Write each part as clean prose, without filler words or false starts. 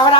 আবার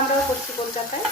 আমরাও করছি কলকাতায়।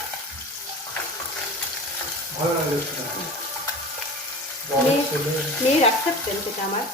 মেয়ের অ্যাকসেপ্টেন্স এটা আমার,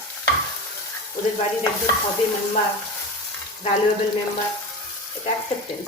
ওদের বাড়ির একজন হবে মেম্বার, ভ্যালুয়েবল মেম্বার, এটা অ্যাকসেপ্টেন্স।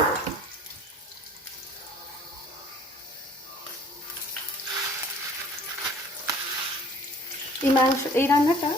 এই রান্নাটা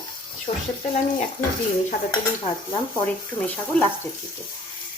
সর্ষের তেল আমি এখনো দিইনি, সাদা তেলেই ভাজলাম, পরে একটু মেশাবো লাস্টের দিকে।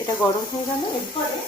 এটা গরম হয়ে গেল, এরপরে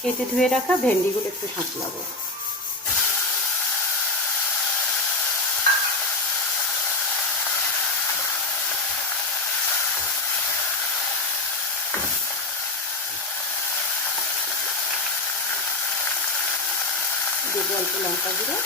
কেটে ধুয়ে রাখা ভেন্ডিগুলো একটু সাঁতলাবো। দেবো অল্প লঙ্কা গুঁড়ো,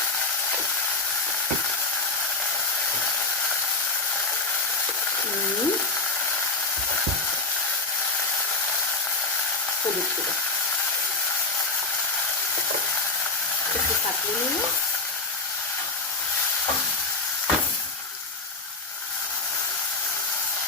হলুদ গুঁড়ো একটু সাঁতলে নিয়ে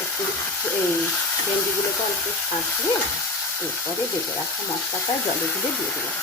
একটু এই ভেন্ডিগুলোকে অল্প সাঁতলে এরপরে বেটে রাখা মশলাটা জলে গুলে দিয়ে দিলাম।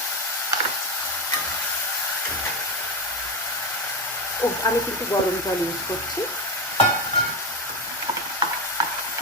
আমি কিন্তু গরম জল ইউজ করছি,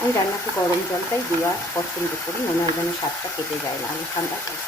আমি রান্নাতে গরম জলটাই দেওয়া পছন্দ করি, মনে হয় যেন স্বাদটা কেটে যায় না, আমি ঠান্ডা করি।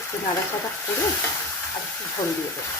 একটু নাড়াচাড়া করে আর একটু ঝোল দিয়ে দেবো,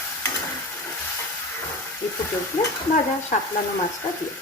একটু চললে ভাজা সাতলানো মাছটা দিয়ে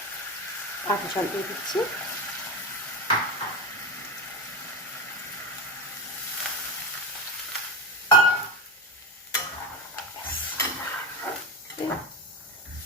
কাঠি জল দিয়ে দিচ্ছি।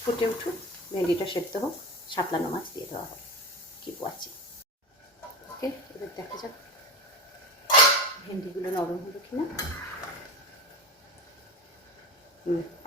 ফুটে উঠুক, ভেন্ডিটা সেদ্ধ হোক, সাতলানো মাছ দিয়ে দেওয়া হবে। কি পোয়াচ্ছি, ওকে। এবার দেখা যাক ভেন্ডিগুলো নরম হলো কিনা।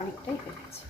অনেকটাই হয়ে গেছে।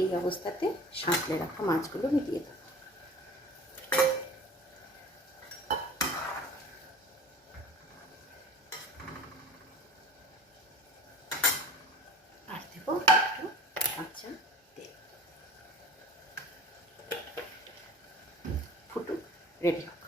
এই অবস্থাতে সাঁতলে রাখা মাছগুলো আমি দিয়ে দেবো। আর দেবো একটু কাঁচা তেল। ফুটুক, রেডি হোক।